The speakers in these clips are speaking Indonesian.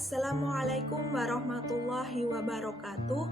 Assalamualaikum warahmatullahi wabarakatuh.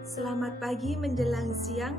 Selamat pagi menjelang siang.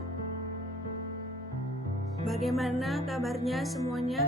Bagaimana kabarnya semuanya?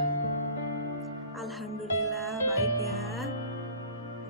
Alhamdulillah baik ya.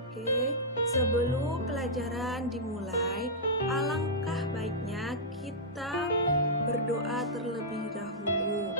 Oke, sebelum pelajaran dimulai, alangkah baiknya kita berdoa terlebih dahulu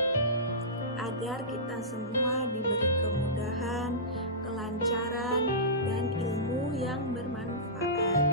agar kita semua diberi kemudahan, kelancaran, dan ilmu yang bermanfaat.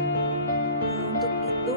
Untuk itu,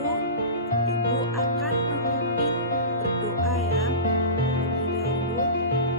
Ibu akan memimpin berdoa ya terlebih dahulu.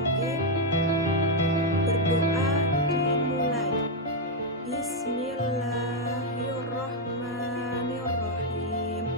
Oke, berdoa dimulai. Bismillahirrahmanirrahim.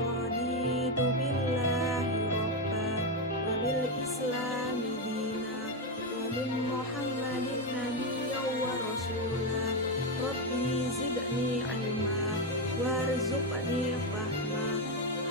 Raditu billahi robba wa bil islami dina wa bin muhammadin nabiyya wa rasulah. Rabbi zidni ilma warzuqni fahma.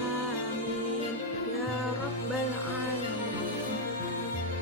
Amin ya rabbal alamin.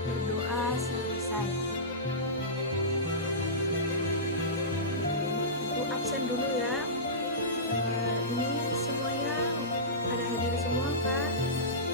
Berdoa selesai. Ibu absen dulu ya. Ini semuanya pada hadir semua kan?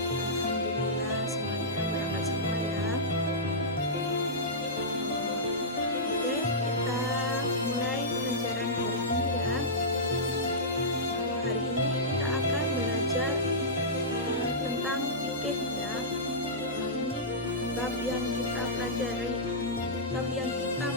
Alhamdulillah semuanya berangkat semua ya. Oke, kita mulai pelajaran hari ini ya. Hari ini kita akan belajar tentang fikih ya. Ini bab yang kita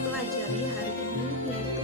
pelajari hari ini yaitu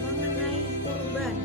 mengenai kurban.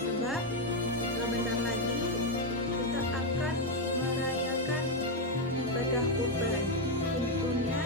Sebab sebentar lagi kita akan merayakan ibadah kurban. Tentunya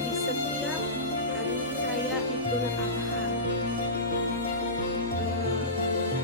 di setiap hari raya Idul Adha.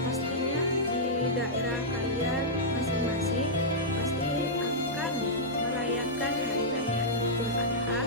Pastinya di daerah kalian masing-masing pasti akan merayakan hari raya Idul Adha.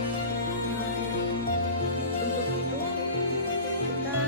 Untuk itu kita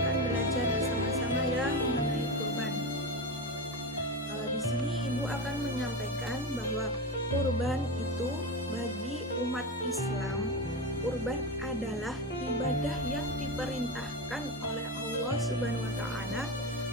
akan belajar bersama-sama ya mengenai kurban. Di sini Ibu akan menyampaikan bahwa kurban itu bagi umat Islam, kurban adalah ibadah yang diperintahkan oleh Allah Subhanahu wa taala.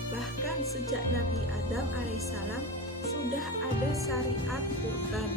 Bahkan sejak Nabi Adam alaihissalam sudah ada syariat kurban.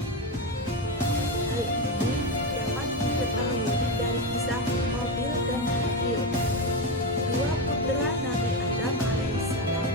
Hal ini dapat diketahui dari kisah Qabil dan Habil, dua putra Nabi Adam alaihissalam,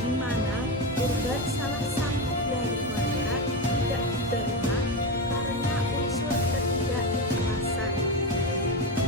di mana kurban salah satu dari mereka tidak diterima karena unsur ketidakikhlasan.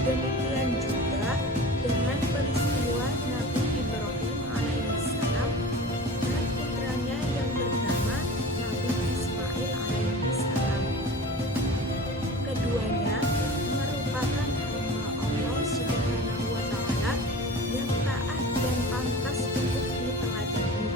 Demikian juga dengan peristiwa Nabi Ibrahim alaihissalam dan putranya yang bernama Nabi Ismail alaihissalam. Keduanya merupakan hamba Allah Subhanahu wa taala yang taat dan pantas untuk diteladani.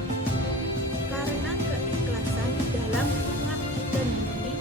Karena keikhlasan dalam mengabdikan diri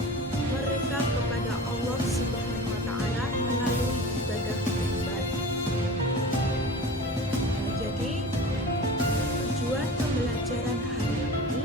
mereka kepada Allah Subhanahu wa taala melalui ibadah kurban. Jadi tujuan pembelajaran hari ini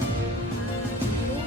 Ibu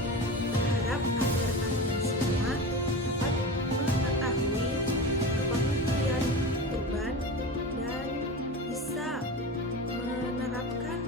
berharap agar kalian semua dapat mengetahui pengertian kurban dan bisa menerapkan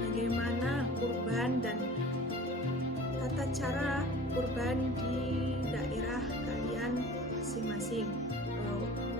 bagaimana kurban dan tata cara kurban di daerah kalian masing-masing.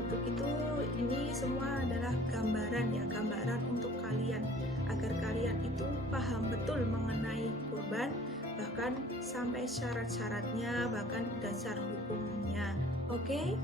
Untuk itu ini semua adalah gambaran untuk kalian agar kalian itu paham betul mengenai kurban, bahkan sampai syarat-syaratnya, bahkan dasar hukumnya. Oke,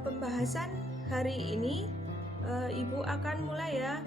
pembahasan hari ini Ibu akan mulai ya.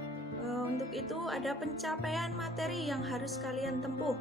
Untuk itu ada pencapaian materi yang harus kalian tempuh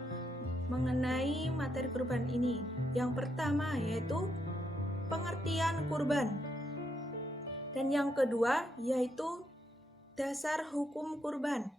mengenai materi kurban ini. Yang pertama yaitu pengertian kurban. Dan yang kedua yaitu dasar hukum kurban.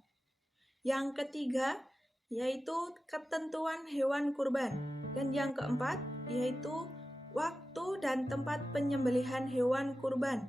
Yang ketiga yaitu ketentuan hewan kurban. Dan yang keempat yaitu waktu dan tempat penyembelihan hewan kurban.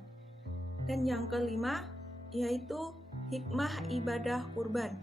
Dan yang kelima yaitu hikmah ibadah kurban.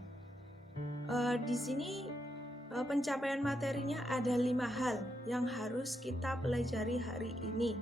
Di sini pencapaian materinya ada 5 hal yang harus kita pelajari hari ini.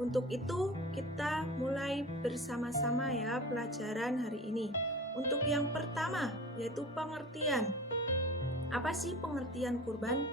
Untuk itu kita mulai bersama-sama ya pelajaran hari ini. Untuk yang pertama yaitu pengertian. Apa sih pengertian kurban?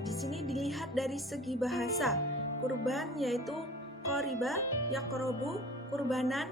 Di sini dilihat dari segi bahasa. Kurban yaitu qoriba, yaqrobu, kurbanan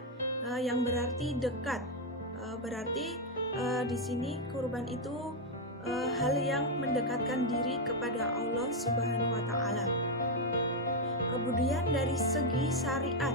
yang berarti dekat. Berarti di sini kurban itu hal yang mendekatkan diri kepada Allah Subhanahu wa taala. Kemudian dari segi syariat,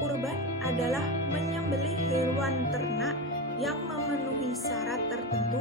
kurban adalah menyembelih hewan ternak yang memenuhi syarat tertentu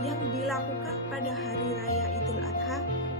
yang dilakukan pada hari raya Idul Adha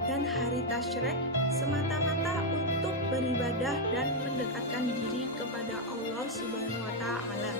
dan hari Tasyrik semata-mata untuk beribadah dan mendekatkan diri kepada Allah Subhanahu wa taala.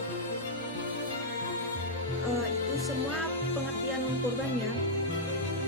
Itu semua pengertian kurban ya,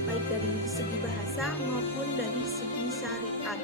baik dari segi bahasa maupun dari segi syariat.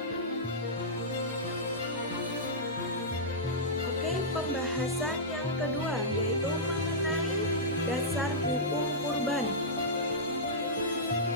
Oke, pembahasan yang kedua yaitu mengenai dasar hukum kurban.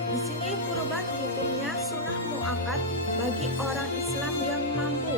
Di sini kurban hukumnya sunnah muakkad bagi orang Islam yang mampu.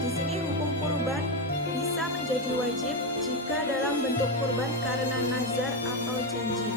Di sini hukum kurban bisa menjadi wajib jika dalam bentuk kurban karena nazar atau janji.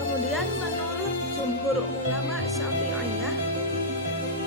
Kemudian menurut jumhur ulama Syafi'iyah,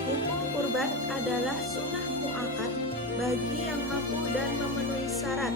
hukum kurban adalah sunnah muakkad bagi yang mampu dan memenuhi syarat.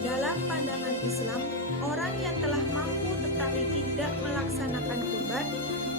Dalam pandangan Islam, orang yang telah mampu tetapi tidak melaksanakan kurban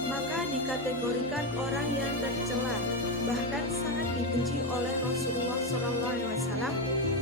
maka dikategorikan orang yang tercela, bahkan sangat dibenci oleh Rasulullah SAW.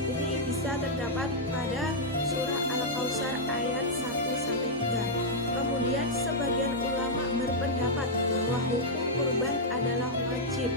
Ini bisa terdapat pada surah Al-Kautsar ayat 1-3. Kemudian sebagian ulama berpendapat bahwa hukum kurban adalah wajib.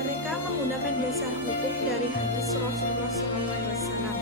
Mereka menggunakan dasar hukum dari hadis Rasulullah SAW.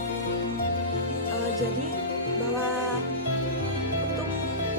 Jadi bahwa untuk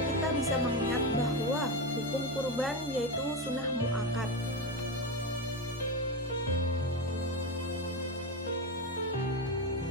kita bisa mengingat bahwa hukum kurban yaitu sunnah muakkad.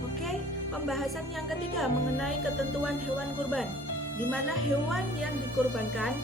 Oke, pembahasan yang ketiga mengenai ketentuan hewan kurban, di mana hewan yang dikurbankan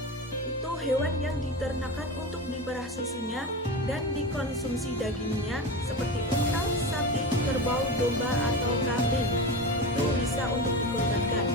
itu hewan yang diternakan untuk diperah susunya dan dikonsumsi dagingnya seperti unta, sapi, kerbau, domba atau kambing. Itu bisa untuk dikurbankan,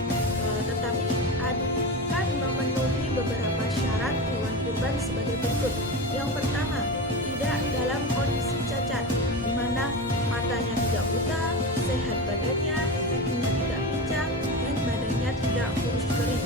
tetapi akan memenuhi beberapa syarat hewan kurban sebagai berikut. Yang pertama, tidak dalam kondisi cacat, di mana matanya tidak buta, sehat badannya, kakinya tidak pincang, dan badannya tidak kurus kering.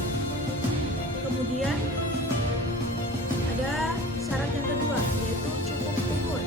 Kemudian ada syarat yang kedua yaitu cukup umur,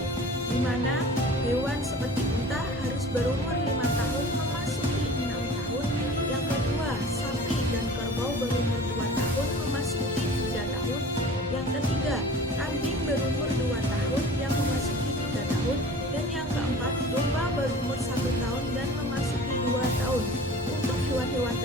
di mana hewan seperti unta harus berumur 5 tahun memasuki 6 tahun. Yang kedua, sapi dan kerbau berumur 2 tahun memasuki 3 tahun. Yang ketiga, kambing berumur 2 tahun yang memasuki 3 tahun. Dan yang keempat, domba berumur 1 tahun dan memasuki 2 tahun. Untuk hewan-hewan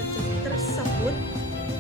tersebut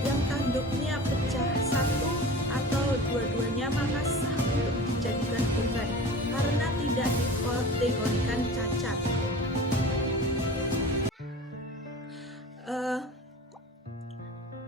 yang tanduknya pecah satu atau dua-duanya maka sah untuk dijadikan kurban karena tidak dikategorikan cacat.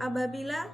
Apabila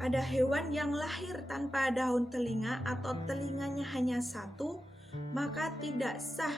ada hewan yang lahir tanpa daun telinga atau telinganya hanya satu, maka tidak sah.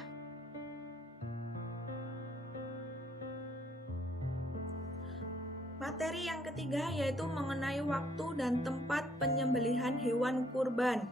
Materi yang ketiga yaitu mengenai waktu dan tempat penyembelihan hewan kurban.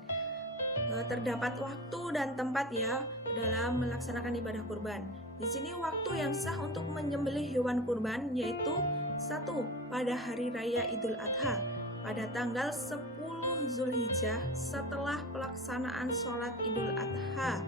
Terdapat waktu dan tempat ya dalam melaksanakan ibadah kurban. Di sini waktu yang sah untuk menyembelih hewan kurban yaitu 1. Pada hari raya Idul Adha pada tanggal 10 Zulhijjah setelah pelaksanaan sholat Idul Adha.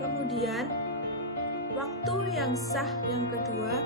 Kemudian waktu yang sah yang kedua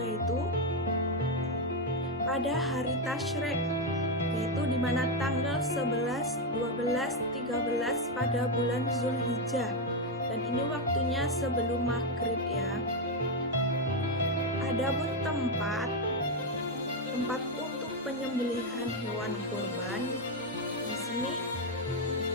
yaitu pada hari Tasyrik, yaitu di mana tanggal 11, 12, 13 pada bulan Zulhijjah, dan ini waktunya sebelum maghrib ya. Adapun tempat untuk penyembelihan hewan kurban, di sini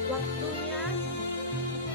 waktunya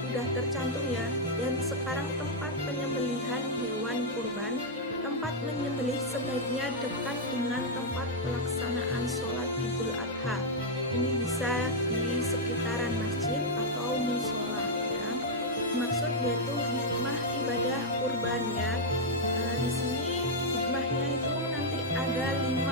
sudah tercantum ya. Dan sekarang tempat penyembelihan hewan kurban, tempat menyembelih sebaiknya dekat dengan tempat pelaksanaan sholat Idul Adha. Ini bisa di sekitaran masjid atau musola ya. Maksud yaitu hikmah ibadah kurban ya. Di sini hikmahnya itu nanti ada 5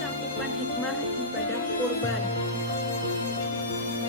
cakupan hikmah ibadah kurban.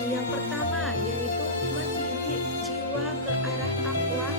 Yang pertama yaitu mendidik jiwa ke arah takwa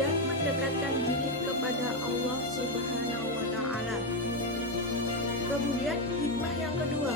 dan mendekatkan diri kepada Allah Subhanahu wa Ta'ala. Kemudian hikmah yang kedua,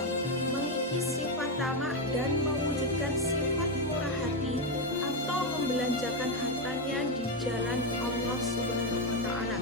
mengikis sifat tamak dan mewujudkan sifat murah hati atau membelanjakan hartanya di jalan Allah Subhanahu wa Ta'ala.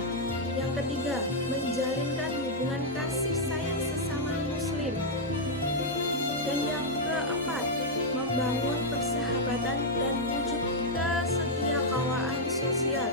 Yang ketiga, menjalinkan hubungan kasih sayang sesama muslim. Dan yang keempat, membangun persahabatan dan wujud kesetiakawanan sosial.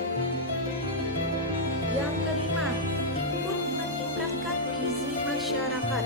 Yang kelima, ikut meningkatkan gizi masyarakat.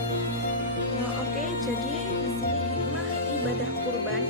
Oke, jadi di sini hikmah ibadah kurban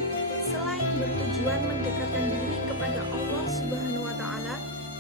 selain bertujuan mendekatkan diri kepada Allah Subhanahu wa Ta'ala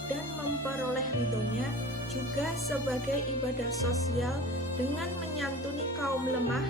dan memperoleh ridhonya, juga sebagai ibadah sosial dengan menyantuni kaum lemah.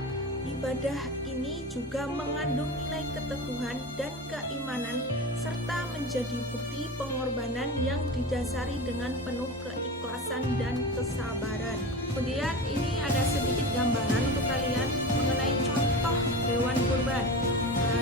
Ibadah ini juga mengandung nilai keteguhan dan keimanan serta menjadi bukti pengorbanan yang didasari dengan penuh keikhlasan dan kesabaran. Kemudian ini ada sedikit gambaran untuk kalian mengenai contoh hewan kurban.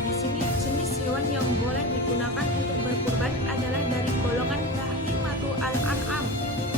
Di sini jenis hewan yang boleh digunakan untuk berkurban adalah dari golongan bahimatul an'am,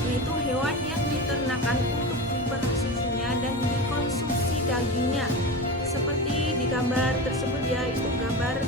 yaitu hewan yang diternakan untuk diperah susunya dan dikonsumsi dagingnya. Seperti di gambar tersebut ya, itu gambar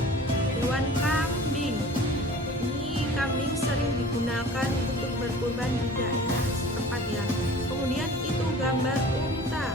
hewan kambing. Ini kambing sering digunakan untuk berkurban di daerah setempat ya. Kemudian itu gambar unta.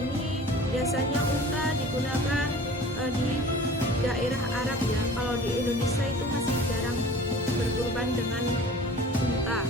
Ini biasanya unta digunakan di daerah Arab ya. Kalau di Indonesia itu masih jarang berkurban dengan unta.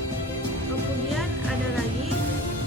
Kemudian ada lagi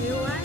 hewan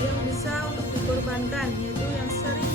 yang bisa untuk dikorbankan, yaitu yang sering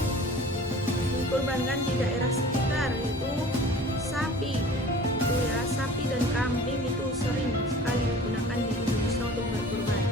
dikorbankan di daerah sekitar, yaitu sapi. Itu ya, sapi dan kambing itu sering sekali digunakan di Indonesia untuk berkurban.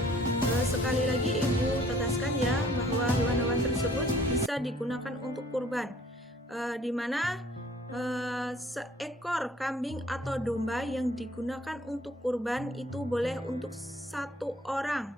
Sekali lagi Ibu tegaskan ya bahwa hewan-hewan tersebut bisa digunakan untuk kurban, di mana seekor kambing atau domba yang digunakan untuk kurban itu boleh untuk 1 orang.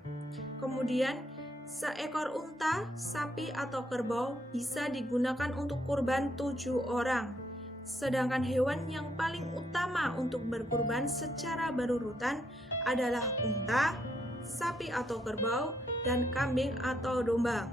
Kemudian seekor unta, sapi atau kerbau bisa digunakan untuk kurban 7 orang. Sedangkan hewan yang paling utama untuk berkurban secara berurutan adalah unta, sapi atau kerbau, dan kambing atau domba.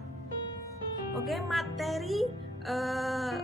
Oke, materi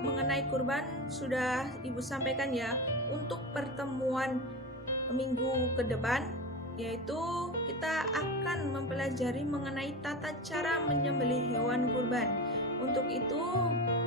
mengenai kurban sudah Ibu sampaikan ya. Untuk pertemuan minggu ke depan, yaitu kita akan mempelajari mengenai tata cara menyembelih hewan kurban. Untuk itu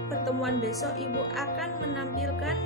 pertemuan besok Ibu akan menampilkan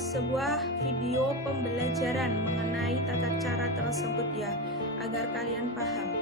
sebuah video pembelajaran mengenai tata cara tersebut ya, agar kalian paham.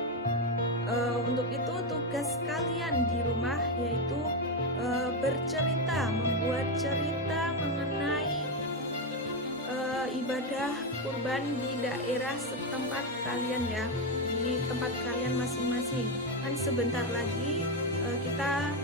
Untuk itu tugas kalian di rumah yaitu bercerita, membuat cerita mengenai ibadah kurban di daerah setempat kalian ya, di tempat kalian masing-masing. Kan sebentar lagi kita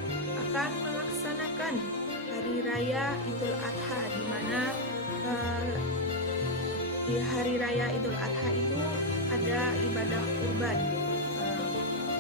akan melaksanakan hari raya Idul Adha, di mana di hari raya Idul Adha itu ada ibadah kurban.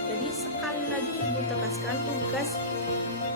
Jadi sekali lagi Ibu tegaskan tugas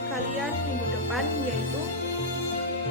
kalian minggu depan yaitu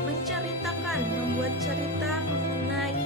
menceritakan, membuat cerita mengenai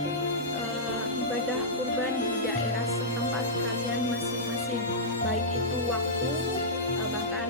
ibadah kurban di daerah setempat kalian masing-masing, baik itu waktu, bahkan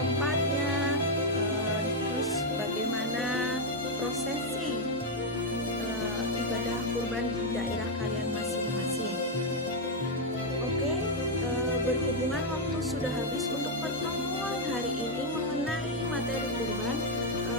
tempatnya, terus bagaimana prosesi ibadah kurban di daerah kalian masing-masing. Oke, berhubungan waktu sudah habis untuk pertemuan hari ini mengenai materi kurban,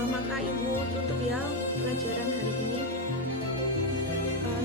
maka Ibu tutup ya pelajaran hari ini.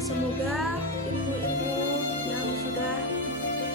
Semoga ilmu-ilmu yang sudah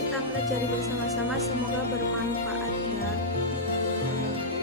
kita pelajari bersama-sama semoga bermanfaat ya.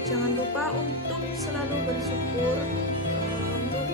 Jangan lupa untuk selalu bersyukur untuk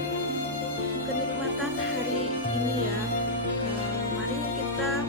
kenikmatan hari ini ya. Mari kita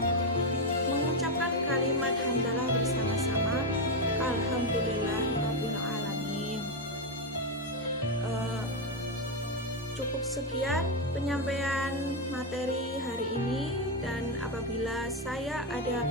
cukup sekian penyampaian materi hari ini, dan apabila saya ada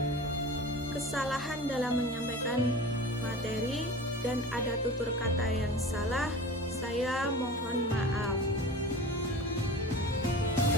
kesalahan dalam menyampaikan materi dan ada tutur kata yang salah, saya mohon maaf.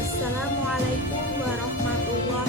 Assalamualaikum warahmatullahi